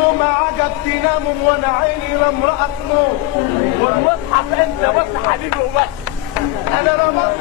النوم عجب تناموا وانا عيني لامرأة نوم والمصحف انت بس حبيبي وبس. انا رمضت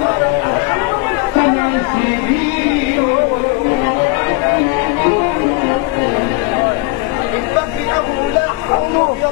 البكي ابو لحم يا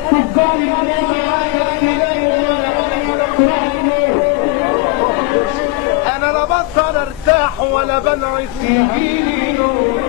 انا لا بقدر ارتاح ولا بنعس يجيني نور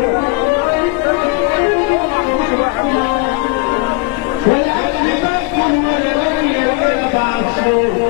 ولا قلبي باكل ولا بني ولا بعصور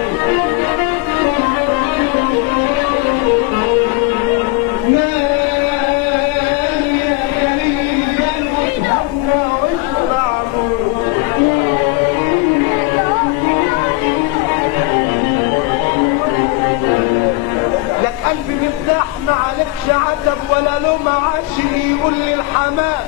قلبي مرتاح ما عليكش عتب ولا لوم عاشق يقول لي الحمام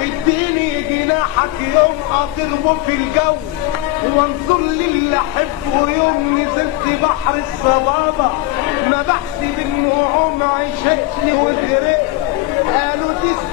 اديني جناحك يوم اطير في الجو وانظر للي احبه يوم نزلت بحر الصبابه ما بحسب انه عمري عشتني وغرقت قالوا دي